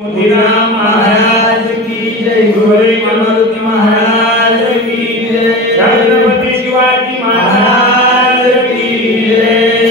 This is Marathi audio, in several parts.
मोतीराम महाराज की जय, गोरे मारुती महाराज की जय, छत्रपती शिवाजी महाराज की जय।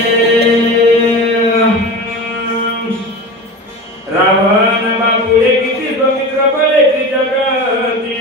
रावण बापुले किती सौमित्र बळे जगती,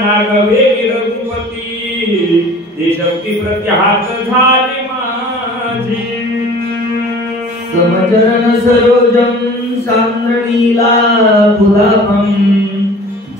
नागवे की रघुपती, ती शक्ती प्रत्याहात झाली माझी। समचरण सरोजम सांद्रणीला पुलापम,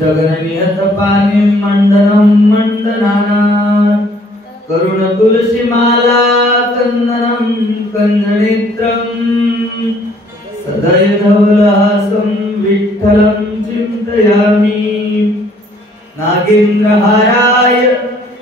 जगननियत पाणिं मंडनं मंडनानात्, करुण तुलसी माला कंदनं कंदनेत्रं, सदय धवलहासं विठ्ठलं चिन्तयामि। नागेन्द्रहाराय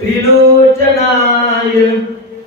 त्रिलोचनाय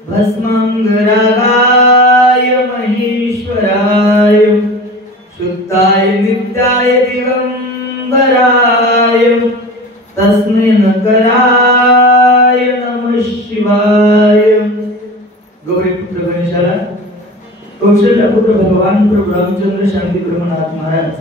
भस्मांगरागाय महेश्वराय, शुद्धाय नित्याय दिगंबराय, तस्मै नकराय नमः शिवाय। गौरीपुत्र गणेशाला कौशल्यपुत्र भगवान प्रभू रामचंद्र शांती ब्रह्मनाथ महाराज,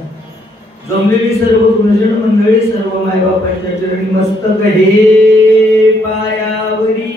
जमलेली सर्व गुरुजन मंडळी, सर्व मायबापांच्या चरणी मस्तक हे पायावरी,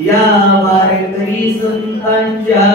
या वारकरी संतांच्या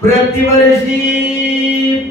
प्रतिवर्षी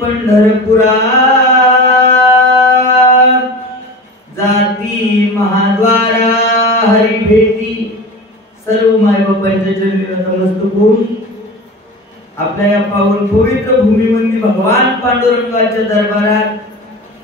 पंढरपुरात जाती महाद्वारा हरी भेटी, सर्व मायबापांच्या चरणी नतमस्तक होऊन आपल्या या पावन पवित्र भूमीमध्ये भगवान पांडुरंगाच्या दरबारात,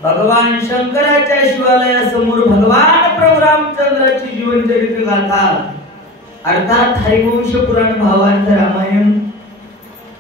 भगवान शंकराच्या शिवालयासमोर भगवान प्रभू रामचंद्राची जीवनचरित्र गाथा अर्थात हरिवंश पुराण भावार्थ रामायण,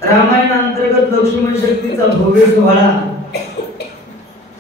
रामायण अंतर्गत लक्ष्मण शक्तीचा भव्य सोहळा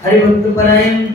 हरिभक्तपरायण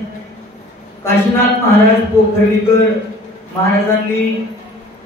काशीनाथ महाराज पोखर्लीकर महाराजांनी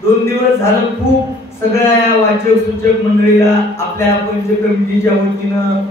2 दिवस झालं खूप सगळ्या या वाचक सूचक मंडळीला आपल्या पंच कमिटीच्या वतीनं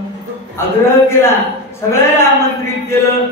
आग्रह केला, सगळ्याला आमंत्रित केलं।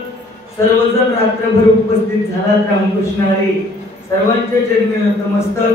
सर्वजण रात्रभर उपस्थित झालात। रामकृष्ण हरी, सर्वांच्या चरणी नतमस्तक।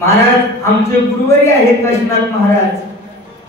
महाराज आमचे गुरुवरी आहेत काशीनाथ महाराज,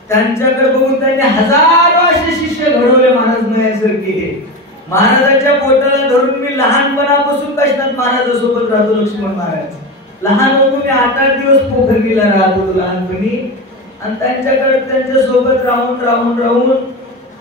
त्यांच्याकडे बघून त्यांनी हजारो असे शिष्य घडवले महाराज नयासारखे। महाराजांच्या पोटाला धरून मी लहानपणापासून काशीनाथ महाराजांसोबत राहतो। लक्ष्मण महाराज लहान होतो मी, 8-8 दिवस पोखर्लीला राहत होतो लहानपणी, आणि त्यांच्याकडे त्यांच्या सोबत राहून राहून राहून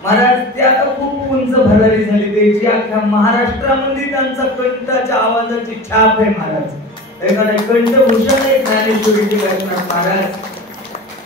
महाराज ते आता खूप उंच भरारी झाली त्याची। अख्ख्या महाराष्ट्रामध्ये त्यांचा कंठाच्या आवाजाची छाप आहे महाराज। एखादा कंठभूषण आहे ज्ञानेश्वरीचे काशीनाथ महाराज।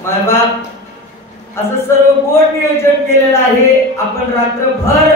मायबाप असं सर्व गोड नियोजन केलेलं आहे। आपण रात्रभर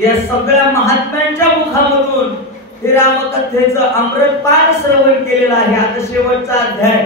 या सगळ्या महात्म्यांच्या मुखामधून हे रामकथेचं अमृतपान श्रवण केलेलं आहे। आता शेवटचा अध्याय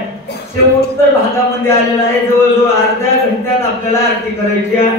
शेवटच्या भागामध्ये आलेला आहे। जवळजवळ अर्ध्या घंट्यात आपल्याला आरती करायची आहे।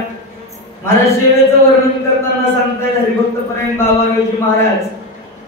महाराज सेवेचं वर्णन करताना सांगतायत हरिभक्तपरायण बाबारावजी महाराज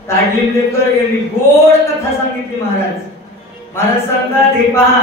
ताडलिंगेकर यांनी गोड कथा सांगितली। महाराज सांगतात, हे पहा,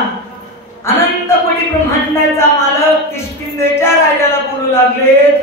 अनंत कोटी ब्रह्मांडाचा मालक किष्किंधेच्या राजाला बोलू लागलेत,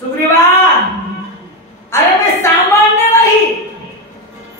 सुग्रीवा अरे मी सामान्य नाही,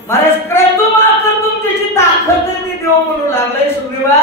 महाराज तुमची ताकद देव म्हणू लागलाय। सुग्रीवा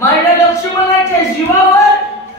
माझ्या लक्ष्मणाच्या जीवावर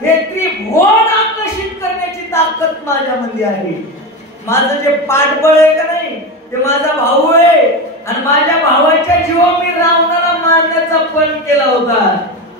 हे त्रिभुवन आकर्षित करण्याची ताकद माझ्यामध्ये आहे। माझं जे पाठबळ आहे का नाही ते माझा भाऊ आहे, आणि माझ्या भावाच्या जीवावर मी रावणाला मारण्याचा पण केला होता।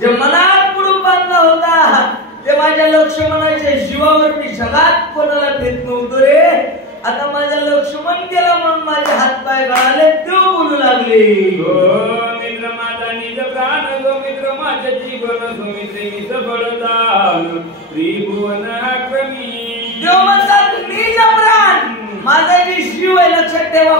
जे मनात पुढून बांधला होता ते माझ्या लक्ष्मणाच्या जीवावर मी जगात कोणाला भेट नव्हतो रे। आता माझा लक्ष्मण गेला म्हणून माझे हात पाय गळाले, देव बोलू लागले, मित्र माझा निज प्राण, मित्र माझे जीवन, मित्र मी सबळदान, त्रिभुवन क्रमी। देव म्हणतात निज प्राण, माझा जी जीव आहे लक्षात ठेवा,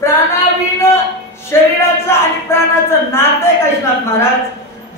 प्राणाविन शरीराचं आणि प्राणाचं नातं आहे काशीनाथ महाराज।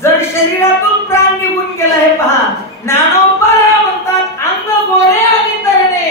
जर शरीरातून प्राण निघून गेला, हे पहा ज्ञानोबा म्हणतात, अंग गोरे आणि तरणे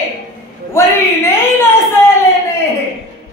वरी नेई नसलेने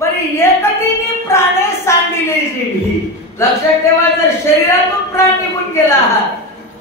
परी एकटीने प्राणे सांडिले जीवी। लक्षात ठेवा, जर शरीरातून प्राण निघून गेला,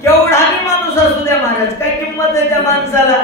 केवढाही माणूस असू द्या महाराज, काय किंमत आहे त्या माणसाला।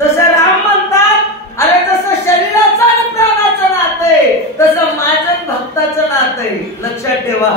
तसं राम म्हणतात, अरे जसं शरीराचं आणि प्राणाचं नातं आहे तसं माझं भक्ताचं नातं आहे। लक्षात ठेवा,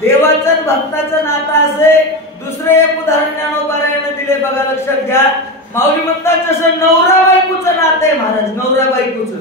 देवाचं भक्ताचं नातं असे। दुसरे एक उदाहरण ज्ञानोबा रायाने दिले बघा, लक्षात घ्या। माऊली म्हणतात, जसं 9 महाराज नवरा बायकोचं.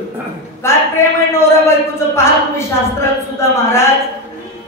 काय प्रेम आहे नवरा बायकोचं पहा तुम्ही शास्त्रात सुद्धा महाराज.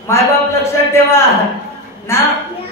मायबाप लक्षात ठेवा ना.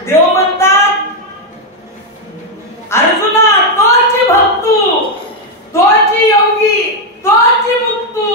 देव म्हणतात अर्जुना तोची भक्तू तोची योगी तोची मुक्तू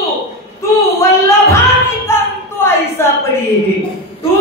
तू वल्लभा मी कांतू ऐसा पडी. तू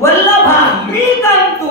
वल्लभा मी कांतू.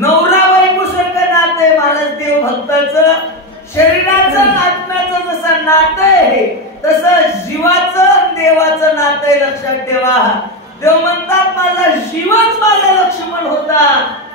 नवरा बायको सारखं नातं आहे महाराज देव भक्ताचं. शरीराचं आत्म्याचं जसं नातं आहे तसं जीवाचं देवाचं नातं आहे. लक्षात ठेवा. देव म्हणतात माझा जीवच माझा लक्ष्मण होता.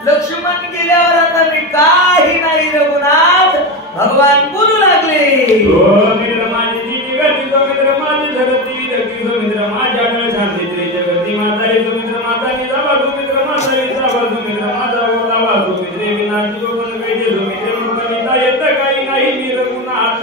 लक्ष्मण गेल्यावर आता मी काही नाही रघुनाथ. भगवान बोलू लागले मित्र माझी जगती मित्र माझी धरती धरती मित्र माझ्या शांती जगती माता मित्र माता मी जावा मित्र माता जावा मित्र माझा लावा मित्रे विनाशी पण वेळे मित्र कविता येत काही नाही मी रघुनाथ.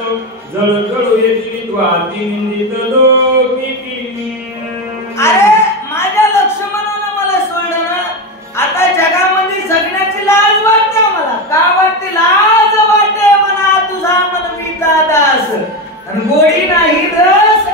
जळ जळू येते द्वाती निंदित लोकी. अरे माझ्या लक्ष्मणानं मला सोडलं ना. आता जगामध्ये जगण्याची लाज वाटते मला. का वाटते? लाज वाटते म्हणा तुझा मनवीचा दास आणि गोडी नाही रस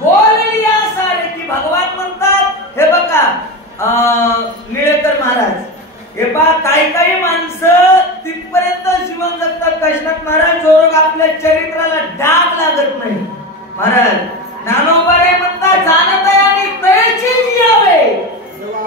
बोलली सारे. की भगवान म्हणतात हे बघा निळेकर महाराज हे पहा काही काही माणसं तिथपर्यंत जीवन जगतात काशीनाथ महाराज जोर आपल्या चरित्राला डाग लागत नाही. महाराज ज्ञानोबारे म्हणतात जाणत आहे आणि तयची जियावे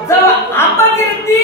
जेव्हा अपकीर्ती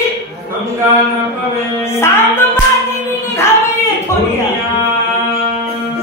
सांगमानी निघावी थोडिया.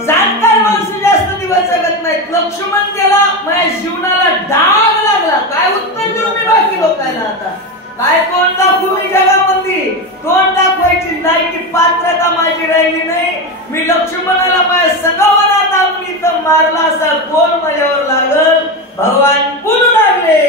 जाणकार माणसं जास्त दिवस जगत नाहीत. लक्ष्मण गेला माझ्या जीवनाला डाग लागला. काय उत्तर देऊ मी बाकी लोकांना आता? काय कोण दाखवू मी जगामध्ये? तोंड दाखवायची लायकी पात्रता माझी राहिली नाही. मी लक्ष्मणाला माझ्या सगवनात आपली तर मारला असा कोण माझ्यावर लागल. भगवान बोलू लागले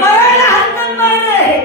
मरायला हरकत नाही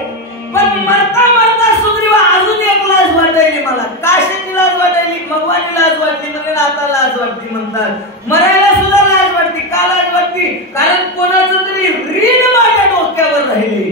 पण मरता मरता सुग्रीवा अजून एक लाज वाटायली मला. काशीची लाज वाटायली भगवानी लाज वाटली म्हणजे आता लाज वाटली म्हणतात. मरायला सुद्धा लाज वाटते. का लाज वाटते? कारण कोणाचं तरी ऋण माझ्या डोक्यावर राहिले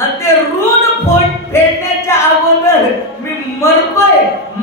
आणि ते ऋण फेडण्याच्या अगोदर मी मरतोय.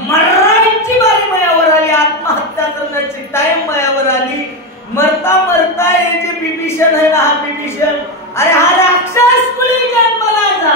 मरायची बारी मायावर आली. आत्महत्या करण्याची टाइम मायावर आली. मरता मरता हे जे बिभीषण आहे ना हा बिभीषण अरे हा राक्षस कुणी जन्माला जा.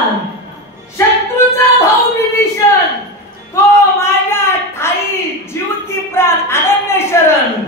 शत्रूचा भाऊ विभीषण तो माझ्या ठाई जीवती प्राण अनन्य शरण.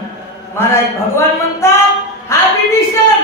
महाराज भगवान म्हणतात हा विभीषण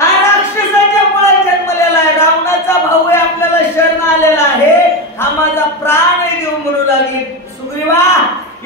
हा राक्षसाच्या कुळात जन्मलेला आहे. रावणाचा भाऊ आहे. आपल्याला शरण आलेला आहे. हा माझा प्राण आहे देव म्हणू लागले. सुग्रीवा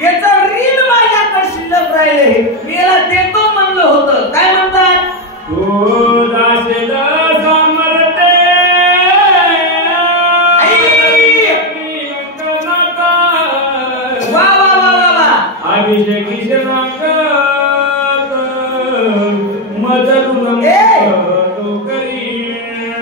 याचं ऋण माझ्याकडे शिल्लक राहिले. मी याला देतो म्हणलं होतं. काय म्हणतात? तो दासेला समरते वा वा वा वा अभिषेकी मदरुन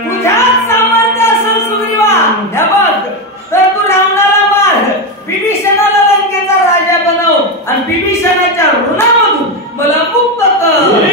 तुझ्यात सामर्थ्य असेल सुग्रीवा. हे बघ तर तू रावणाला मार. विभीषणाला लंकेचा राजा बनव आणि विभीषणाच्या ऋणामधून मला मुक्त कर.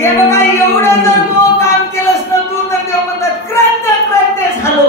हे बघा एवढं जर तू काम केलंस ना तू तर देव म्हणतात कृत्य कृत्य झालो.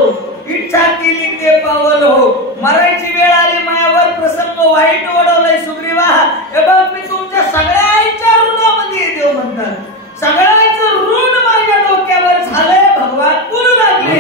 इच्छा केली ते पावल हो. मरायची वेळ आली मायावर प्रसंग वाईट ओढवलाय सुग्रीवा. हे बघ मी तुमच्या सगळ्यांच्या ऋणामध्ये देव म्हणतात. सगळ्यांचं ऋण माझ्या डोक्यावर झालंय. भगवान बोलू लागले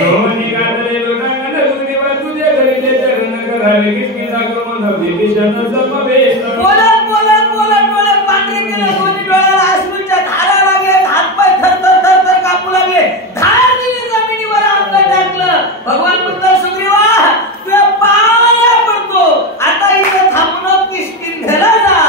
बोलत बोलत बोलत बोलत पांढरे केले. दोन्ही डोळ्याला अश्रूच्या धारा लागले. हातपाय थर थर थर थर कापू लागले. धार दिली जमिनीवर अंग टाकलं. भगवान म्हणतात सुग्रीवा तुझ्या पाया पडतो. आता इथं थांबून किष्किंधेला जा.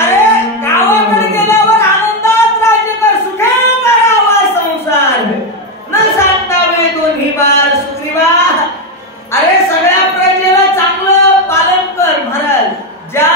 अरे गावाकडे गेल्यावर आनंदात राज्य कर. सुखे करावा संसार न सांगतावे दोन्ही बार. सुग्रीवा अरे सगळ्या प्रजेला चांगलं पालन कर. महाराज ज्या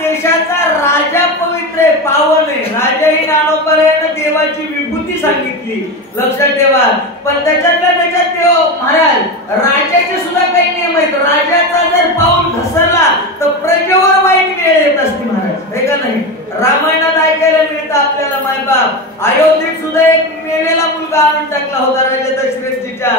देशाचा राजा पवित्र आहे पावन आहे. राजाही ज्ञानोबाने देवाची विभूती सांगितली. लक्षात ठेवा. पण त्याच्यातल्या त्याच्यात देव महाराज, राजाचे सुद्धा काही नियम आहेत. राजाचा जर पाऊल घसरला तर प्रजेवर वाईट वेळ येत असते महाराज, हे का नाही? रामायणात ऐकायला मिळतं आपल्याला, मायबाप अयोध्येत सुद्धा एक मेलेला मुलगा आणून टाकला होता राजा दशरथजीच्या,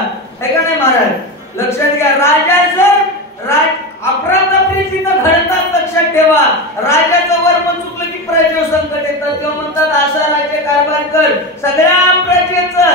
हे का नाही महाराज? लक्षात घ्या, राजा जर अपराधापरी जिथं घडतात लक्षात ठेवा. राजाचं वर्म चुकलं की प्रजेवर संकट येतात. किंवा म्हणतात असा राज्य कारभार कर, सगळ्या प्रजेचं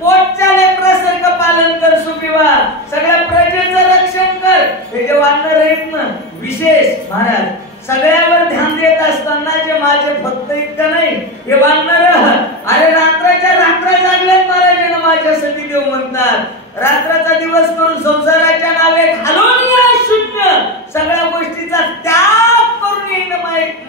पोटच्या लेकरासारखं पालन कर सुग्रीवा, सगळ्या प्रजेचं रक्षण कर. हे जे वानर आहेत ना विशेष महाराज, सगळ्यावर ध्यान देत असताना जे माझे भक्त इतकं नाही, हे वानर अरे रात्राच्या रात्र जागल्यात महाराजांना माझ्यासाठी देव म्हणतात. रात्राचा दिवस करून संसाराच्या नावे घालून या शून्य सगळ्या गोष्टीचा त्याग करून येईन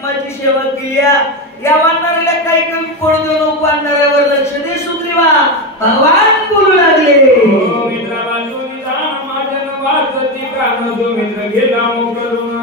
माझी सेवा केली. या वानराला काही कमी पडू देऊ नको, वानरावर लक्ष दे सुग्रीवा, भगवान बोलू लागले. मित्रा बाजूनी जाण माझ्यानं वाचती कान, जो मित्र गेला मोकळून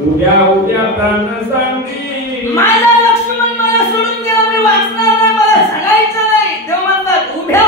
उद्या प्राण सांगी. माझा लक्ष्मण मला सोडून गेला, मी वाचणार नाही, मला सांगायचं नाही. देव म्हणतात उभ्या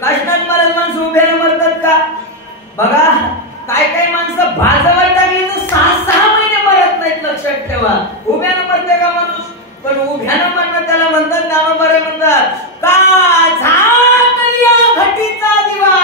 काष्णात महाराज माणसं उभ्याने मरतात का? बघा काय काय माणसं भाजवर टाकली तर 6-6 महिने मरत नाहीत, लक्षात ठेवा. उभ्याने मरते का माणूस? पण उभ्यानं मरणं त्याला म्हणतात, ज्ञानोबा म्हणतात का झाकलिया घटीचा दिवा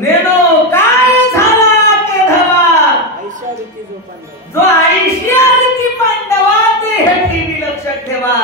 नेनो काय झाला के धवा, जो ऐशियावरती पांडवा ते हटी. लक्षात ठेवा,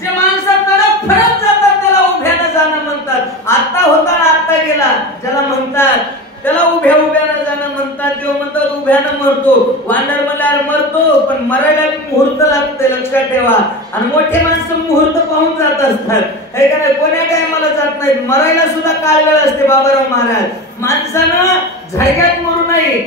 जे माणसं कडक फरक जातात त्याला उभ्यानं जाणं म्हणतात. आता होता ना आता गेला ज्याला म्हणतात त्याला उभ्यानं जाणं म्हणतात. देव म्हणतात उभ्यानं मरतो. वानर म्हणल्यावर मरतो, पण मरायला मुहूर्त लागते, लक्षात ठेवा. आणि मोठे माणसं मुहूर्त पाहून जात असतात, हे का नाही? कोण्या टायमाला जात नाहीत, मरायला सुद्धा काळ वेळ असते. बाबाराव महाराज, माणसानं झडक्यात मरू नये,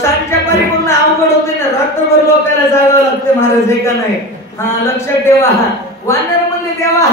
सांगच्या पारी म्हणून अवघड होते ना, रात्रभर लोकांना जागावं लागते महाराज, हे का नाही? हा लक्षात ठेवा. वानर म्हणले देवा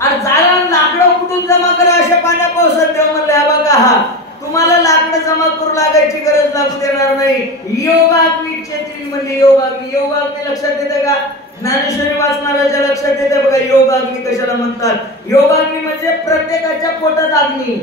आणि जाळण लाकडं कुठून जमा करा अशा पाण्या पावसात? देव म्हणले बघा तुम्हाला लाकडं जमा करू लागायची गरज लागू देणार नाही. योगाग्नी चेतील म्हणजे योगाग्नी लक्षात येते का? ज्ञानेश्वरी वाचणाऱ्याच्या लक्षात येते बघा योगाग्नी कशाला म्हणतात. योगाग्नी म्हणजे प्रत्येकाच्या पोटात अग्नी,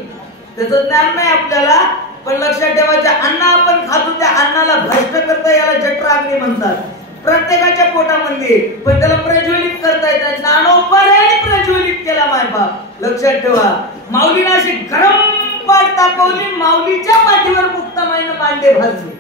त्याचं ज्ञान नाही आपल्याला, पण लक्षात ठेवायचं अन्न आपण खातो त्या अन्नाला भ्रष्ट करता याला जठराग्नी म्हणतात. प्रत्येकाच्या पोटामध्ये, पण त्याला प्रज्वलित करता येतात. ज्ञानोबाने प्रज्वलित केला मायबाप, लक्षात ठेवा. माऊलीने अशी गरम पाठ तापवली, माऊलीच्या पाठीवर मुक्तामाईने मांडे भाजले,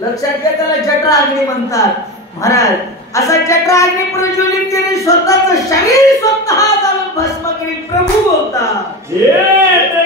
लक्षात घ्या. त्याला जठराग्नी म्हणतात महाराज. असा जठराग्नी प्रज्वलित केली, स्वतःच शरीर स्वतः जाळून भस्म केली. प्रभू बोलतात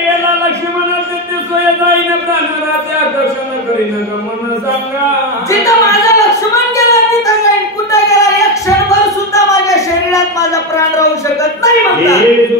याला लक्ष्मणाचे ते सोय जाईन प्राणरात्या दर्शन करीन गमन सांगा. जिथं माझा लक्ष्मण गेला तिथं जाईन, कुठं गेला एक क्षणभर सुद्धा माझ्या शरीरात माझा प्राण राहू शकत नाही म्हणतात.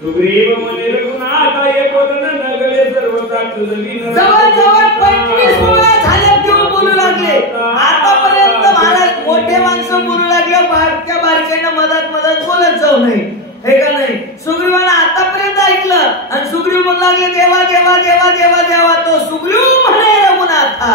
सुग्रीव म्हणे रघुनाथ एक वदन नगले सर्व जवळ 25 वेळा झाले देव बोलू लागले. आतापर्यंत महाराज मोठे माणसं बोलू लागले, बारक्या बारक्यानं मदत बोलत जाऊ नये, हे का नाही? सुग्रीवानं आतापर्यंत ऐकलं आणि सुग्रीव म्हणू लागले देवा देवा देवा देवा देवा. तो सुग्रीव म्हणे रघुनाथा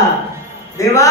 देवा,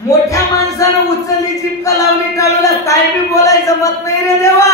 मोठ्या माणसानं उचलली चिपका लावली टाळूला, काय बी बोलायचं मत नाही रे देवा.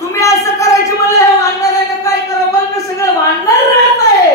तुम्ही असं करायचं म्हणलं हे वानराने काय करा बघ, सगळं वानर राहत आहे.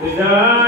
तुझा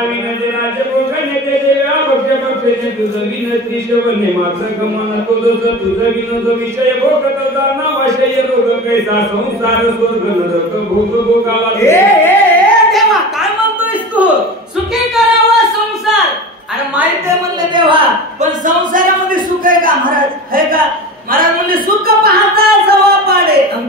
विनती राजभोगने ते देवा भक्ष्य भक्ष्यने तुझं विनती शवने मात्र गमन तो दोष तुझं विनोद विषय भोगत जाना वाशय रोग कैसा संसार स्वर्ग नरक भोग भोगावा. देवा काय म्हणतोयस तू? सुखी करावा संसार. अरे माहिती आहे म्हणलं देवा, पण संसारामध्ये सुख आहे का महाराज? है का महाराज? म्हणजे सुख पाहता जवा पाडे आणि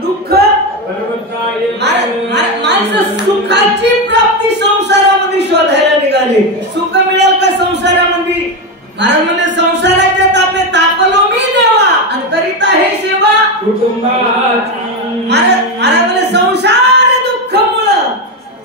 दुःख माणसं सुखाची प्राप्ती संसारामध्ये शोधायला निघाले. सुख मिळेल का संसारामध्ये? महाराज म्हणजे संसाराच्या तापे तापलो मी देवा आणि करीता हे सेवा कुटुंबाची. महाराज म्हणजे संसार दुःख मुळे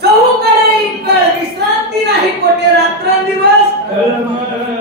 चहूकडे इंगळ विश्रांती नाही कोठे रात्रंदिवस.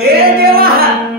हे देवा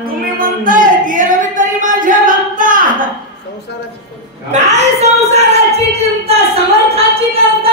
तुम्ही म्हणताय देरवी तरी माझ्या भक्ता काय संसाराची चिंता समर्थाची करता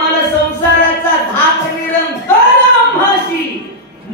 आम्हाला संसाराचा धाक निरंतर आम्हाशी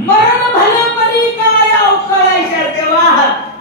मरण भलेपणी काय अवकाळायच्या देवा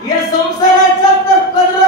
या संसाराचा तर कर्र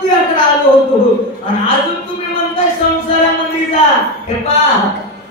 तुझ्याकडे आलो होतो आणि अजून तुम्ही म्हणता संसारामध्ये जा. हे पहा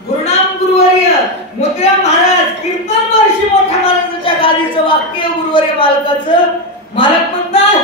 गुरुनाम गुरुवर्य मोत्या महाराज कीर्तन वर्षी मोठ्या महाराजांच्या गादीचं वाक्य गुरुवर्य मालकाचं मालक म्हणतात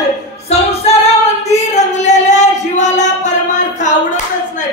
संसारामध्ये रंगलेल्या जीवाला परमार्थ आवडतच नाही.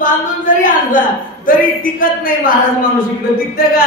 बांधून जरी आणला तरी टिकत नाही. महाराज माणूस इकडे टिकते का?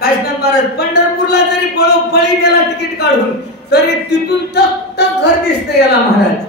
काशीनाथ महाराज पंढरपूरला जरी पळी गेला तिकीट काढून तरी तिथून टक घर दिसते याला. महाराज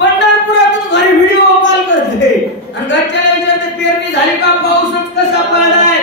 पंढरपुरातून घरी व्हिडिओ कॉल करते आणि घरच्याला विचारते पेरणी झाली का? पाऊसच कसा पडलाय?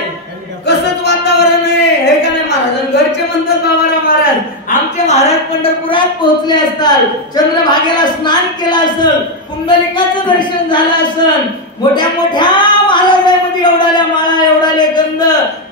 कसंच वातावरण आहे हे का नाही? महाराज घरचे म्हणतात बाबाराव महाराज आमचे महाराज पंढरपुरात पोहोचले असतात, चंद्रभागेला स्नान केलं असेल, पुंडलिकाचं दर्शन झालं असेल, मोठ्या महाराजांमध्ये एवढाल्या माळा एवढाले गंध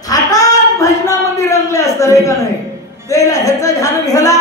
थाटात भजनामध्ये रंगले असतात हे का नाही? त्याला ह्याचं ध्यान घ्यायला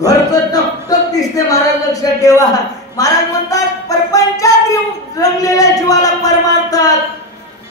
घरचं टकटक दिसते. महाराज लक्षात ठेवा. महाराज म्हणतात परपंचात रंगलेल्या जीवाला परमार्थात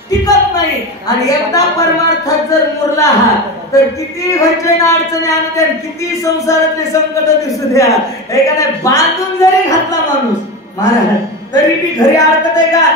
टिकत नाही आणि एकदा परमार्थात जर मुरला हा तर किती घरच्या अडचणी आणू द्या, किती संसारातले संकट दिसू द्या हे का नाही, बांधून जरी घातला माणूस महाराज तरी बी घरी अडकत आहे का?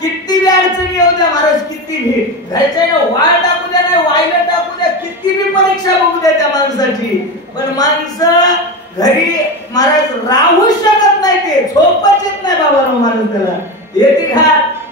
किती बी अडचणी येऊ द्या महाराज, किती बी घरच्याने वाळ टाकू द्या नाही वायला टाकू द्या, किती बी परीक्षा बघू द्या त्या माणसाची, पण माणसं घरी महाराज राहू शकत नाही. ते झोपच येत नाही बाबा महाराज त्याला येते का?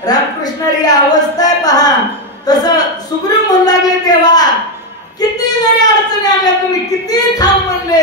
रामकृष्णारी अवस्था आहे पहा. तसं सुग्रीव म्हणू लागले तेव्हा किती जरी अडचणी आल्या तुम्ही किती थांब म्हणले,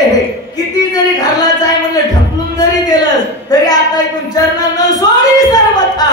किती जरी घरला जाय म्हणले ढकलून जरी गेलं तरी आता इथून चरण न सोडी सर्वथा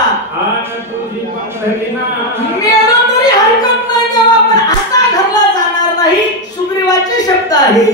मेलो तरी हरकत नाही देवा, पण आता घरला जाणार नाही. सुग्रीवाचे शब्द आहे.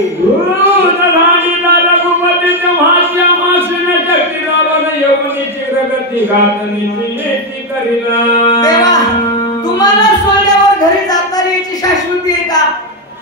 तुम्हाला सोडल्यावर घरी जाता याची शाश्वती आहे का?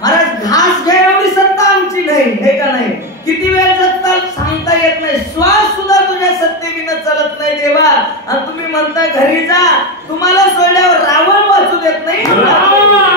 महाराज घास घ्या एवढी सत्ता आमची नाही हे का नाही? किती वेळ जगता सांगता येत नाही. श्वास सुद्धा तुझ्या सत्तेविना चालत नाही देवा आणि तुम्ही म्हणता घरी जा. तुम्हाला सोडल्यावर रावण वाचू देत नाही. रावणाच्या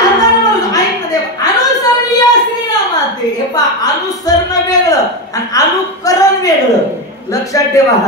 हाताने अनुसरली श्रीरामाते. हे पहा अनुसरण वेगळं आणि अनुकरण वेगळं. लक्षात ठेवा.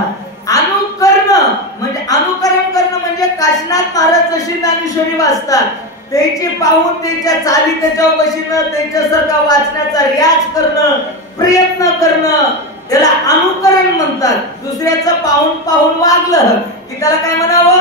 अनुकरण म्हणजे काशीनाथ महाराज जशी ज्ञानेश्वरी वाचतात त्याची पाहून त्याच्या चाली त्याच्यावर बसणं, त्यांच्यासारखा वाचण्याचा रियाज करणं, प्रयत्न करणं त्याला अनुकरण म्हणतात. दुसऱ्याचं पाहून वागलं की त्याला काय म्हणावं?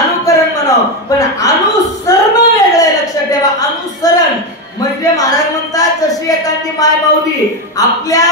अनुकरण म्हणावं. पण अनुसरण वेगळं. लक्षात ठेवा. अनुसरण म्हणजे महाराज म्हणतात जशी एखादी माय माऊली आपल्या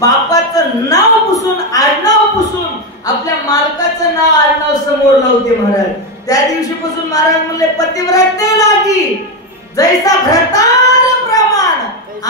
बापाचं नाव पुसून आडनाव पुसून आपल्या मालकाचं नाव आडनाव समोर लावते महाराज. त्या दिवशीपासून महाराज म्हणले पतिव्रते लागी जैसा भ्रतार प्रमाण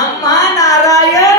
आम्हा नारायण.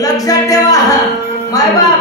लक्षात ठेवा. मायबाप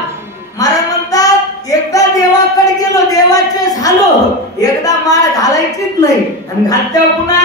महाराज म्हणतात एकदा देवाकडे गेलो देवाचे झालो, एकदा माळ घालायचीच नाही आणि घातल्यावर पुन्हा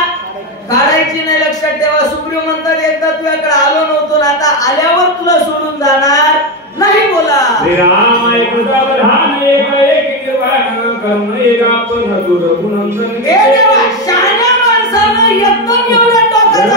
काढायची नाही. लक्षात ठेवा. सुग्रीव म्हणतात एकदा तुझ्याकडे आलो नव्हतो ना आता आल्यावर तुला सोडून जाणार नाही. बोला शहाण्या माणसानं एकदम एवढ्या टोकाचा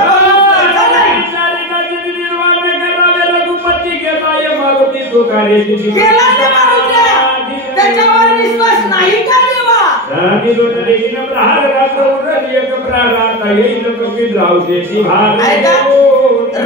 त्याच्यावर विश्वास नाही का देवा?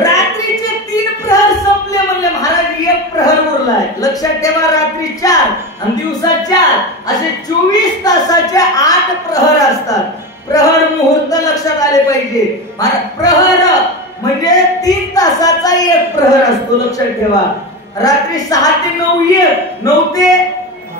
रात्रीचे 3 प्रहर संपले म्हणले महाराज 1 प्रहर उरलाय. लक्षात ठेवा. रात्री 4 आणि दिवसा 4 असे 24 तासाचे 8 प्रहर असतात. प्रहर मुहूर्त लक्षात आले पाहिजे. प्रहर म्हणजे 3 तासाचा 1 प्रहर असतो. लक्षात ठेवा. रात्री 6 ते 9 1, 9 ते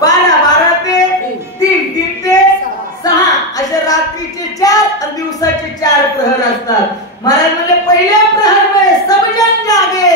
12, 12 ते 3, 3 ते 6 असे रात्रीचे 4 आणि दिवसाचे 4 प्रहर असतात. महाराज म्हणले पहिले प्रहर में सब जन जागे,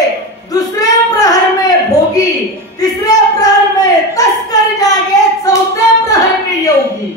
दुसरे प्रहर में भोगी, तिसरे प्रहर में तस्कर जागे, चौथे प्रहर में योगी.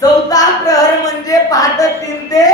चौथा प्रहर म्हणजे पहाटे 3 ते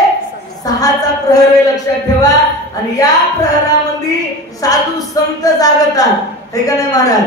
6चा प्रहर आहे. लक्षात ठेवा. आणि या प्रहरामध्ये साधू संत जागतात, हे का नाही महाराज?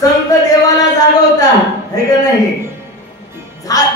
संत देवाला जागवतात, हे का नाही?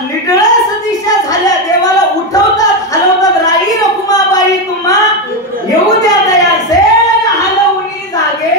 निडळस दिशा झाल्या देवाला उठवतात, हलवतात. राई रखुमाबाई तुम्हा येऊ द्या दयासे हलवणी जागे.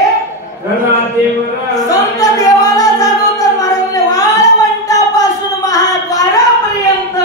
संत देवाला जागवतात महाराज. वाळवंटापासून महाद्वारापर्यंत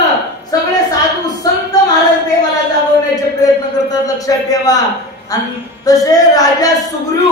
सगळे साधू संत महाराज देवाला जागवण्याचे प्रयत्न करतात, लक्षात ठेवा. आणि तसे राजा सुग्रीव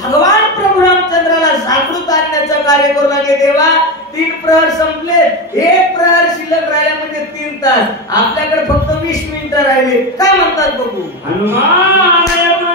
भगवान प्रभू रामचंद्राला जागृत आणण्याचं कार्य करू लागले. देवा 3 प्रहर संपले, 1 प्रहर शिल्लक राहिला म्हणजे 3 तास. आपल्याकडे फक्त 20 मिनिटं राहिले. काय म्हणतात बघू? हनुमान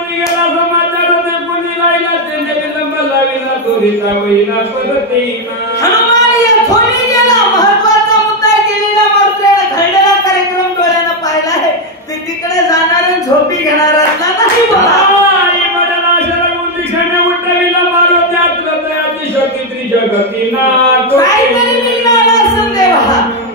गेला समाचार होते कोणी राहिला त्यांनी विलंब लाविला तोरीचा वैला परतीना. हनुमान येथोनी गेला. महत्वाचा मुद्दा केलेला मारुतीने घडलेला कार्यक्रम डोळ्यानं पाहिला आहे. ते तिकडे जाणार आणि झोपी घेणार नाही बघा.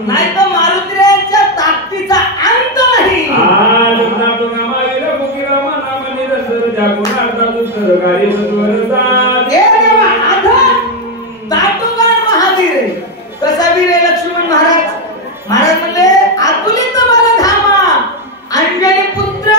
नाही तर मारुतीच्या ताकदीचा अंत नाही. कसा वीर आहे लक्ष्मण महाराज? महाराज म्हणले अतुलित बलधामा अंजनी पुत्र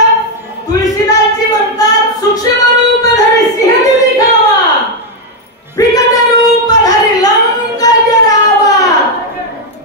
तुळशीदासजी म्हणतात सूक्ष्म रूप धरी सिंह दिखावा, विकट रूप धरी लंका जरावा,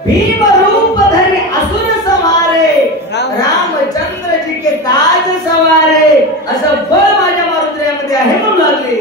भीम रूप धरी असुर संहारे, रामचंद्र जी के काज सवारे. असं बळ माझ्या मारुतीमध्ये आहे म्हणू लागले.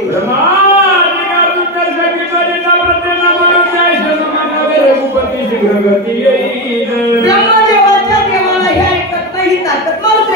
ब्रह्मदेवाच्या देवाला हे ऐकत नाही, ताकद मारुती.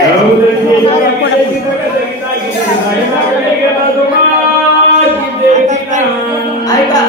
ऐका,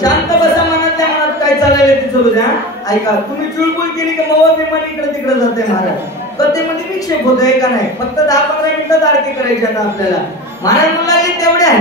शांत बसा. मनातल्या मनात काय चाललंय ते चालू द्या. ऐका, तुम्ही चुळबुळ केली की मग ते मन इकडे तिकडे जाते महाराज. तर ते म्हणजे विक्षेप होतोय का नाही? फक्त 10-15 मिनिटं आरती करायची आता आपल्याला. महाराज म्हणाले तेवढ्या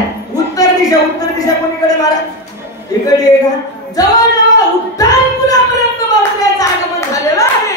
उत्तर दिशा कोणीकडे महाराज? इकडे आहे का? जवळ उड्डाण पुलापर्यंत मारुतीचं आगमन झालेलं आहे.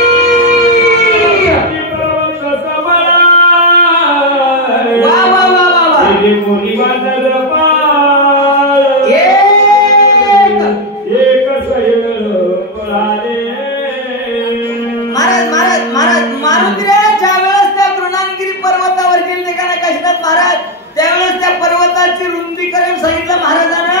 पर्वताची रुंदीकरण सांगितलं महाराजांना.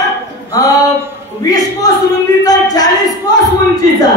20 कोस रुंदीचा, 40 कोस उंचीचा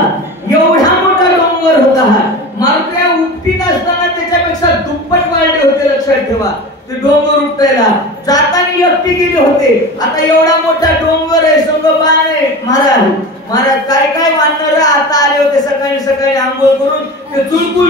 एवढा मोठा डोंगर होता हा. मारुती उपटीत असताना त्याच्यापेक्षा दुप्पट वाढले होते, लक्षात ठेवा. ते डोंगर उपटायला जाताना एकटी गेले होते. आता एवढा मोठा डोंगर आहे, संगोपान आहे. महाराज काय वानर आता आले होते सकाळी आंघोळ करून. ते चुळबुळ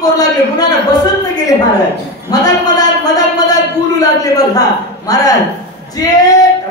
करू लागले, कुणाला बसत न गेले महाराज. मधात बोलू लागले. बघा महाराज, जे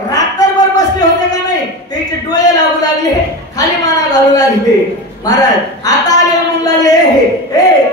रात्रभर बसले होते का नाही त्याचे डोळे लागू लागले, खाली माना घालू लागले. महाराज आता आले म्हणून लागले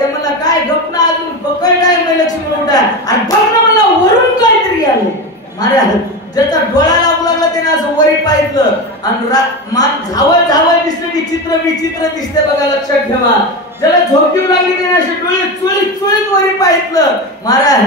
ते मला काय गपना अजून पकडलाय मी लक्ष्मण उठा आणि बघ मला वरून काहीतरी आले. महाराज ज्याचा डोळा लागू लागला त्याने असं वरी पाहिलं आणि झावळ दिसले की चित्र विचित्र दिसते. बघा लक्षात ठेवा. ज्याला झोपीव लागली त्याने असे डोळे चुळीत वरी पाहिलं. महाराज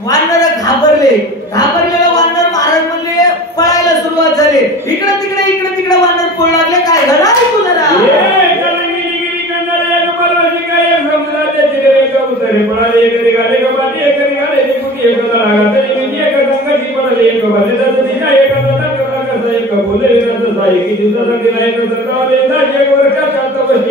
वानर घाबरलेलं वानर महाराज म्हणले पळायला सुरुवात झाली. इकडे तिकडे वानर पळू लागले. काय घडा ऐकू जरा.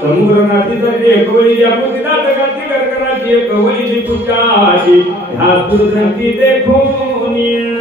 समुद्र नातीसाठी एकवली आपुती दातकाची करकराची एकवली पुचाची ह्या सुरधंती देखून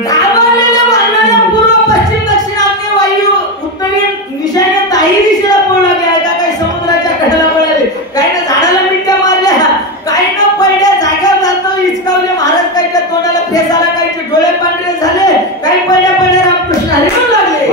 घाबरलेल्या वानराला पूर्व पश्चिम दक्षिण आग्नेय वायू उत्तरी दिशेने दाही दिशेला पळू लागले. काही समुद्राच्या कडेला पळाले, काही ना झाडाला मिठ्या मारल्या, काही ना पडल्या जाग्यावर जातो इचकावले. महाराज काहीच्या तोंडाला फेस आला, काहीचे डोळे पांढरे झाले, काही पडल्या रामकृष्ण हरी म्हणू लागले.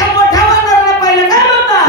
मोठ्या वानराला पाहिलं काय म्हणतात?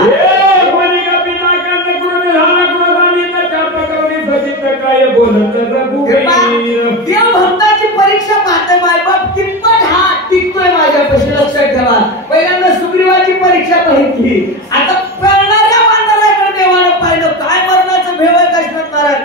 पैकी आता पळणाऱ्या वानराकडे देवानं पाहिलं. काय मरणाचं भेव आहे काशीनाथ महाराज.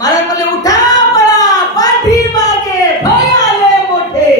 महाराज म्हणले उठा पळा पाठी मागे भय आले मोठे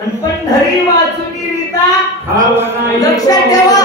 आणि पंढरी वाचुनी रीता. लक्षात ठेवा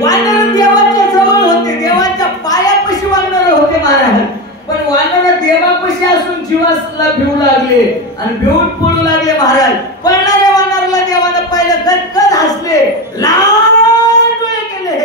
वानर देवाच्या जवळ होते, देवाच्या पायापाशी वानर होते महाराज. पण वानर देवापाशी असून जीवाला भिवू लागले आणि भिवून पळू लागले महाराज. पळणाऱ्या वानराला देवानं पाहिलं, गदगद हसले, लाल डोळे केले.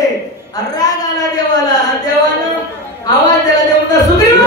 राग आला देवाला. देवानं आवाज दिला, देवता सुग्रीव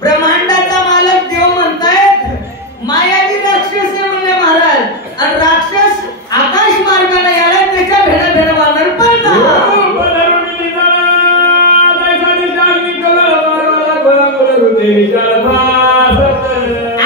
ब्रह्मांडाचा मालक देव म्हणतायत मायावी राक्षस म्हणले महाराज. आणि राक्षस आकाश मार्गाने याला त्याच्या भेड भेड वानर पळतात.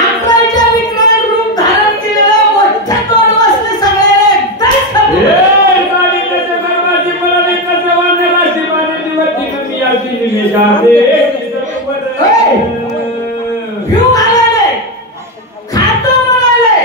अकराच्या विकराळ रूप धारण केलेलं मोठ्या तोंड वाचले सगळे भिऊ आलेले खातो म्हणाले.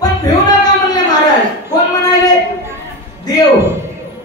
पण भिऊ नका म्हणले महाराज. कोण म्हणाले? देव.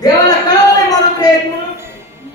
देवाला कळलं नाही मारून येत म्हणून.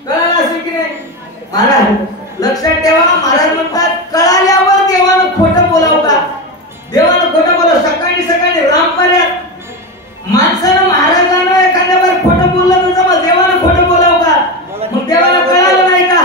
कळालं असेल की नाही महाराज. लक्षात ठेवा महाराज म्हणतात कळाल्यावर देवानं खोटं बोलावं का? देवानं खोटं बोलावं. सकाळी सकाळी रामपर्यात माणसानं महाराजांना एखाद्यावर खोटं बोललं तर जमा देवानं खोटं बोलावं का? मग देवाला कळालं नाही का?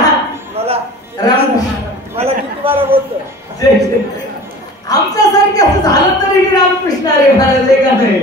राम मला किती बारा बोलतो आमच्या सारखं झालं तरी रामकृष्ण अरे महाराज का नाही.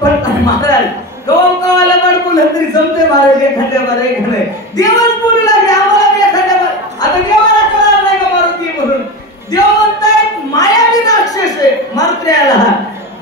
पण महाराज कवा कवाला पण बोलत तरी जमते महाराज. एखाद्यावर एखाद्या देवच बोलू लागले आम्हाला बी एखाद्यावर. आता देवाला कळालं नाही का मारुती म्हणून. देव म्हणतायत मायावी राक्षस आहे मारुत्र्याला.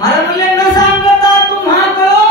महाराज म्हणले न सांगता तुम्हा कळो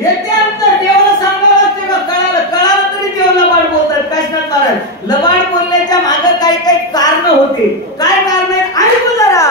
येते अंतर. देवाला सांगावं लागते का? कळालं तरी देव लबाड बोलतात काशीनाथ महाराज. लबाड बोलण्याच्या मागे काही काही कारण होते. काय कारण आहे ऐकू जरा.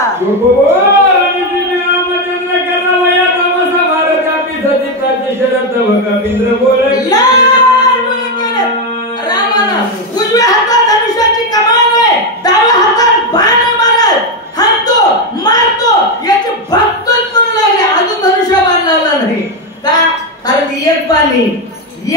रामानं उजव्या हातात धनुष्याची कमान आहे, डाव्या हातात बाण आहे महाराज. हाणतो मारतो याचे भक्तच म्हणू लागले. अजून धनुष्य बाण लावला नाही का? कारण एक बाणी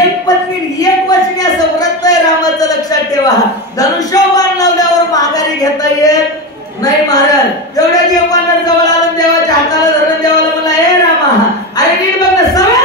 एक पत्नी एक वचनी असं व्रत आहे रामाचं. लक्षात ठेवा. धनुष्य बाण लावल्यावर माघारी घेता येत नाही महाराज. तेवढ्या देवानं जवळ आलं, देवाच्या हाताला धरून देवाला मला हे रामा अरे नीट बघ ना सवय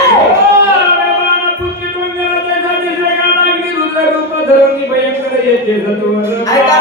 ऐका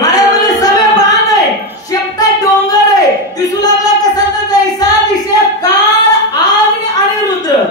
मला मला सवय बाण आहे, शेपटा डोंगर आहे, दिसू लागला कसा तर जैसा दिसे काळ अग्नी आणि रुद्र.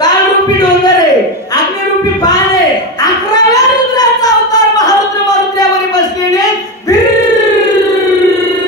काळ रूपी डोंगर आहे, अग्निरूपी बाण आहे. 11व्या रुद्राचा अवतार महारुद्र मारुत्र्यावर बसलेले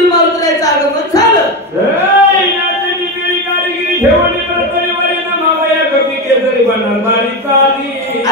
मारुत्र्याचं आगमन झालं.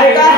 ऐका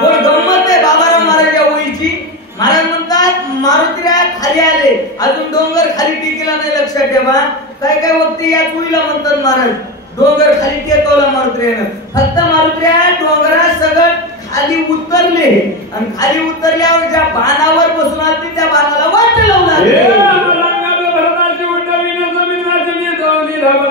बोल गंमत आहे बाबाराव महाराजा होईची. महाराज म्हणतात मारुत्र्या खाली आले, अजून डोंगर खाली टेकला नाही. लक्षात ठेवा काय काय वक्ती या चुईला म्हणतात महाराज. डोंगर खाली टेकवला मारुत्र्यानं. फक्त मारुत्र्या डोंगरा सगळं खाली उतरले आणि खाली उतरल्यावर ज्या बाणावर बसून आले त्या बाणाला वाट लावून आले.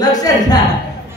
लक्षात घ्या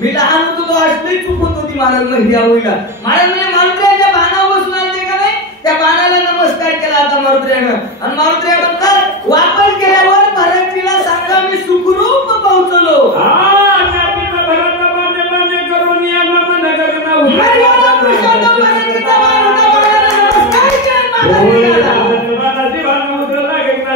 मी लहान होतो तो असली चूक होत होती महाराज महिला होईला. महाराज म्हणजे मारुत्र्याच्या बाणावर बसून आले का नाही त्या बाणाला नमस्कार केला आता मारुत्र्यानं. आणि मारुत्र्या म्हणतात वापस केल्यावर भरतजीला सांगा मी सुखरूप पोहोचलो.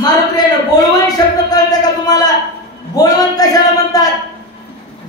मारुत्र्यानं बोळवण शब्द कळतं का तुम्हाला? बोळवण कशाला म्हणतात?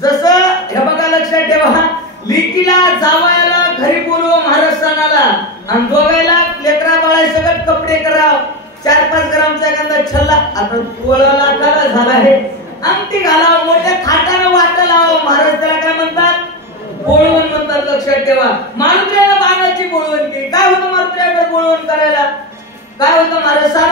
जसं हे बघा लक्षात ठेवा लेकीला जावयाला घरी बोलव महाराष्ट्राला आणि दोघायला लेकरा बाळा सगळं कपडे कराव. 4-5 ग्रामचा एखादा छल्ला आता 16 लाखाला झाला आहे. अंगठी घालावं, मोठ्या थाटानं वाटा लावावं. महाराज त्याला काय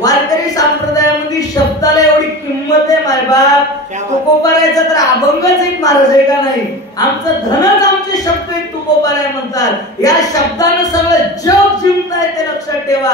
वारकरी संप्रदायामध्ये शब्दाला एवढी किंमत आहे मायबाप. तुकोबारायचा तर अभंगच एक महाराज आहे का नाही. आमचं धनच आमचे शब्द एक तुकोबाराय म्हणतात. या शब्दानं सगळं जग जिंकता येते लक्षात ठेवा.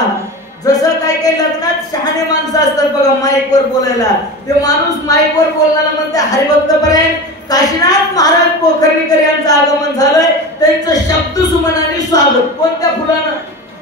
जसं काय काही लग्नात शहाणे माणसं असतात बघा माईकवर बोलायला. ते माणूस माईकवर बोलणारा म्हणते हरिभक्तपर्यंत काशीनाथ महाराज पोखर्णीकर यांचं आगमन झालंय. त्यांचं शब्द सुमनाने स्वागत. कोणत्या फुलानं?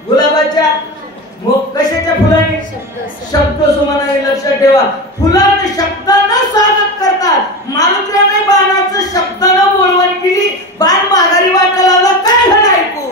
गुलाबाच्या. मग कशाच्या फुलाने? शब्द सुमनाने. लक्षात ठेवा. फुलाने शब्दानं स्वागत करतात. मारुतीने बाणाचं शब्दानं बोलवण केली. बाण माघारी वाटा लावला. काय झालं ऐकू?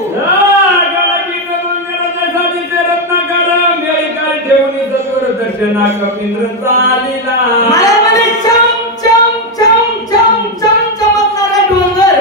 दर्शना कपिंद्र चालीला मला चम चम चम चम चम चमकणारा डोंगर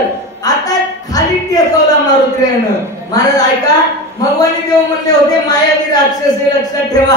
आता खाली टेकवला मारुतीनं. महाराज ऐका, भगवानी देव म्हणले होते मायावी राक्षस हे लक्षात ठेवा.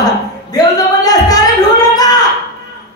देव जर म्हणले असते भिवू नका,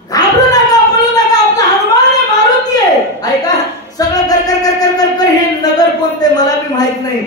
घाबरू नका, पळू नका, आपला हनुमान आहे, मारुती आहे. ऐका, सगळं कर कर कर कर कर कर. हे नगर कोणते मला बी माहित नाही.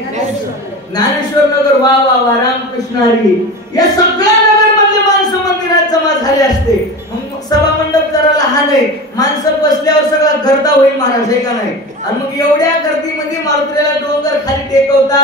ज्ञानेश्वर नगर. वा वा वा, रामकृष्ण हरी. या सगळ्या नगर मधले माणसं मंदिरात जमा झाले असते. मग सभा मंडप जरा लहान आहे, माणसं बसल्यावर सगळा गर्दा होईल महाराज आहे का नाही. आणि मग एवढ्या गर्दीमध्ये मारुतीला डोंगर खाली टेकवता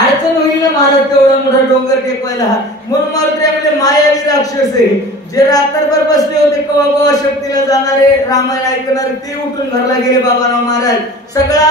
अडचण होईल ना महाराज तेवढा मोठा डोंगर टेकवायला. म्हणून मारुतीमध्ये मायावी राक्षस आहे. जे रात्रभर बसले होते कवा कवा शक्तीला जाणारे, रामायण ऐकणारे, ते उठून घरला गेले बाबाराव महाराज. सगळा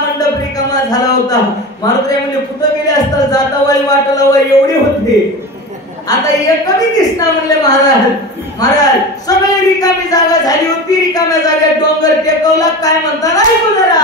मंडप रिकामा झाला होता. मारुतीमध्ये कुठं गेले असतात, जाता वाई वाटाला वाई एवढी होते. आता एकही दिसना म्हणले महाराज. महाराज सगळी रिकामी जागा झाली होती. रिकाम्या जागेत डोंगर टेकवला. काय म्हणता नाही जरा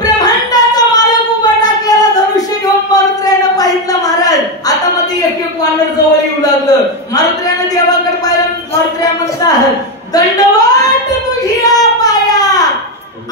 ब्रह्मांडाचा मालक उभा टाकलेला धनुष्य घेऊन मारुतीनं पाहिलं महाराज. आता मध्ये एक एक वानर जवळ येऊ लागलं. मारुतीनं देवाकडे पाहिलं. मारुती म्हणतात दंडवत तुझ्या पाया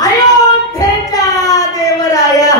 अयोध्येच्या देवराया.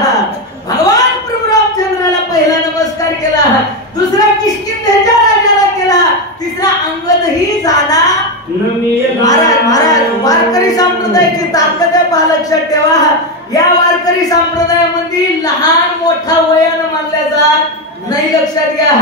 भगवान प्रभू रामचंद्राला पहिला नमस्कार केला, दुसरा किष्किंधेच्या राजाला केला, तिसरा अंगदही झाला. महाराज महाराज वारकरी संप्रदायाची ताकद आहे पहा लक्षात ठेवा. या वारकरी संप्रदायामध्ये लहान मोठा वयानं मानल्या जात नाही. लक्षात घ्या.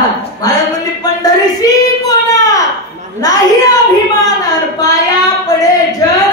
महाराज म्हणजे पंढरीशी कोणा नाही अभिमान पाया पडे जग.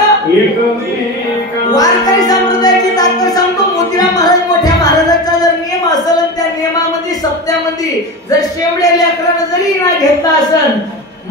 वारकरी संप्रदायाची ताकद सांगतो. मोतीराम महाराज मोठ्या महाराजांचा जर नियम असेल आणि त्या नियमामध्ये सप्त्यामध्ये जर शेवड्या लेकरानं जरी इनाम घेतला असेल,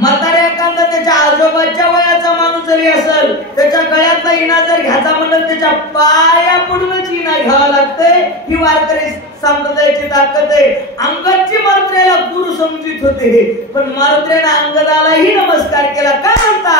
म्हाताऱ्या एखादा त्याच्या आजोबाच्या वयाचा माणूस जरी असेल, त्याच्या गळ्यातला इना जर घ्यायचा म्हणून त्याच्या पाया पडूनच इना घ्यावा लागते. ही वारकरी संप्रदायाची ताकद आहे. अंगदची मारुतीला गुरु समजित होते, पण मारुतीने अंगदालाही नमस्कार केला. काय म्हणता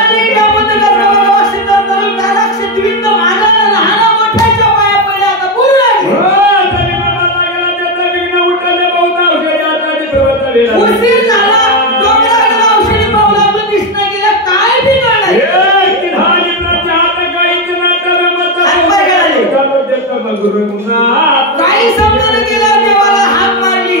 काही समजून गेला देवाला हात मारली.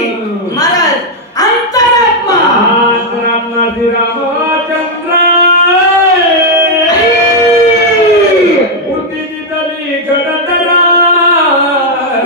महाराज अंतरात्मा रामचंद्र उठली गडतरा.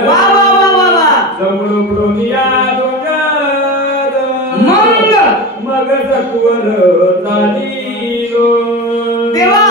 वा वा वा वा वा. समोरून या डोंगर मग सत्वर चालीलो. देवा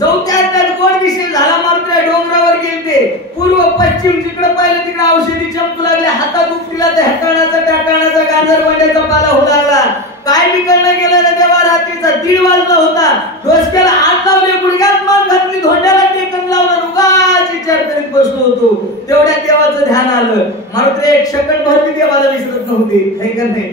चौथ्या गोड विषय झाला. मारुतीला डोंगरावर गेलते. पूर्व पश्चिम जिकडे पाहिलं तिकडे औषधी चमकू लागले. हातात उपटीला ते हटाणाचा टाकाणाचा गाजरवांड्याचा पाला होऊ लागला. काय बिघडलं गेलं ना देवा. रात्रीचा 1:30 वाजला होता. डोसक्याला हात लावले, गुडघ्यात मान घातली, धोंड्याला टेकन लावलं, उगाच विचार करीत बसलो होतो. तेवढ्या देवाचं ध्यान आलं. मारुती एक सेकंड भर मी देवाला विसरत नव्हते, काही का नाही,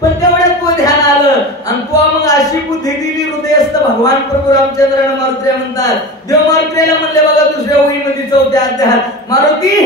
पण तेवढ्यात तो ध्यान आलं. आणि तो मग अशी बुद्धी दिली हृदयस्थ भगवान प्रभू रामचंद्रानं. मारुती म्हणतात देव मारुतीला म्हणले बघा दुसऱ्या ओळीमध्ये चौथ्या अध्यायात, मारुती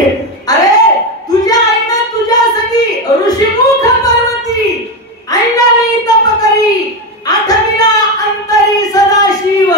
अरे तुझ्या आईनं तुझ्यासाठी ऋषीमुख पार्वती आईनाने तप करी. आठवीला अंतरी सदाशिव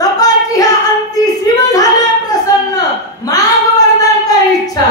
तपाची ह्या अंती शिव झाले प्रसन्न. माग वरदान का इच्छा.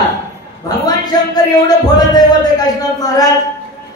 भगवान शंकर एवढं भोळं दैवत आहे काशीनाथ महाराज.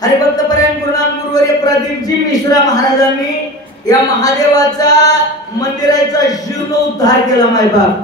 हरिभक्त पर्यंत गुरुनाम गुरुवर्य प्रदीपजी मिश्रा महाराजांनी या महादेवाचा मंदिराचा जीर्णोद्धार केला मायबाप.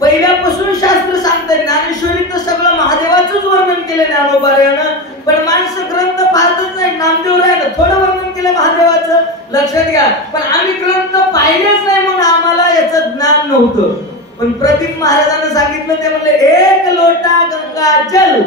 पहिल्यापासून शास्त्र सांगतात, ज्ञानेश्वरीत तर सगळं महादेवाचंच वर्णन केलं ज्ञानोबारायानं, पण माणसं ग्रंथ पाहतच नाही. नामदेव रायानं थोडं वर्णन केलं महादेवाचं, लक्षात घ्या. पण आम्ही ग्रंथ पाहिलेच नाही म्हणून आम्हाला याचं ज्ञान नव्हतं. पण प्रदीप महाराजांना सांगितलं, ते म्हणले एक लोटा गंगा जल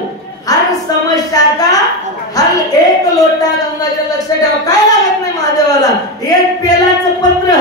हर समस्या का हल, एक लोटा गंगा जल. लक्षात ठेवा, काय लागत नाही महादेवाला, एक पेलाचं पत्र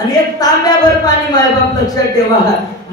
आणि एक तांब्याभर पाणी. मायबाप लक्षात ठेवा,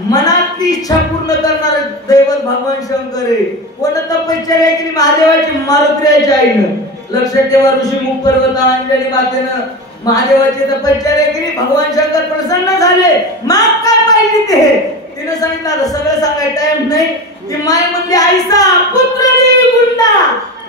मनातली इच्छा पूर्ण करणारे दैवत भगवान शंकर आहे. कोण तपश्चर्या केली महादेवाची, मारुतीच्या आईनं. लक्षात ठेवा, ऋषीमुख पर्वत अंजनी मातेनं महादेवाची तपश्चर्या केली. भगवान शंकर प्रसन्न झाले. माग काय पाहिजे ते तिने सांगितलं. सगळं सांगायचं टाइम नाही. ती माय म्हणली, आईसा पुत्र गुंडा,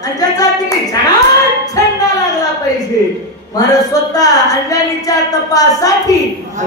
आणि ज्याचा तिने जगात छंदा लागला पाहिजे. महाराज स्वतः अंजनीच्या तपासाठी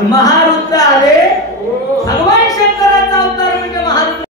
महारुद्र आले. भगवान शंकराचा